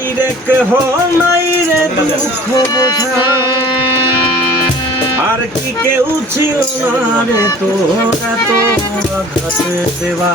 নাই রে কেহ নাই রে দুঃখ বোঝা আর কি কেউ ছিল না রে তোরা তো আঘাতে দেওয়া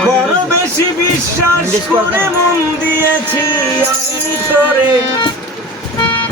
বড় বেশি বিশ্বাস করে মন দিয়েছি আমি তোরে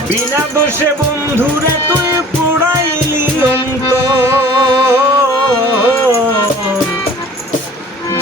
বিনা দোষে বন্ধুরে তুই পুড়াইলি অন্তর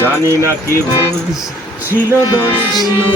জানি না কি ভুল ছিল দোষ ছিল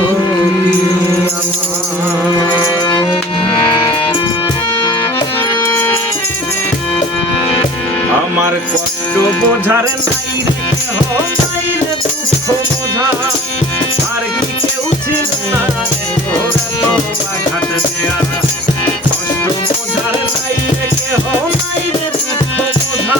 আমার কষ্ট বোঝার নাই রে কেহ নাই রে দুঃখ বোঝা আর কি কেউ ছিল না রে তোরা তো আঘাত দেয়া কষ্ট বোঝার নাই রে কেহ নাই রে দুঃখ বোঝা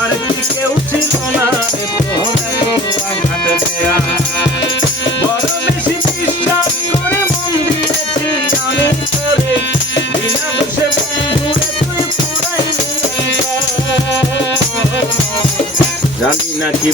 আর কি কেউ ছিল না রে তোরা তো আঘাত দেয়া বড় বেশি বিশ্বাস করে মন দিয়েছি আমি তোরে বিনা দোষে বন্ধুরে তুই পুরাইলি জানি না কি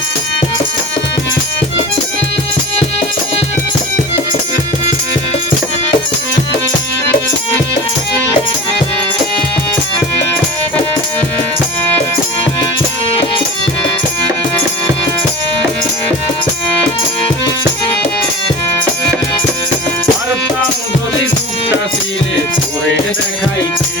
দেখাইছি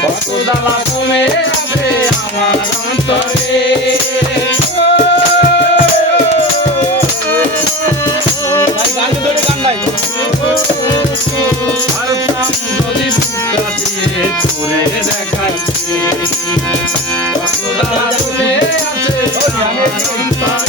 কত জ্বালা কমে আছে আমার অন্তরে দেখাইছি কত জ্বালা কমে আছে আমার অন্তরে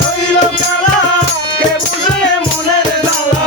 হইল কালা কে বুঝলে মনের জ্বালা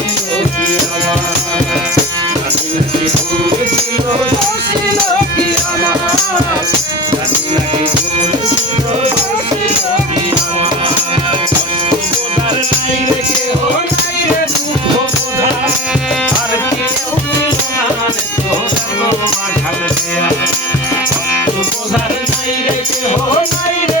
বোঝার নাই রে কেহ নাই রে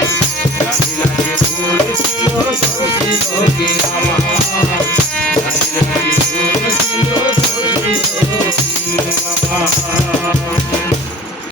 দেয়া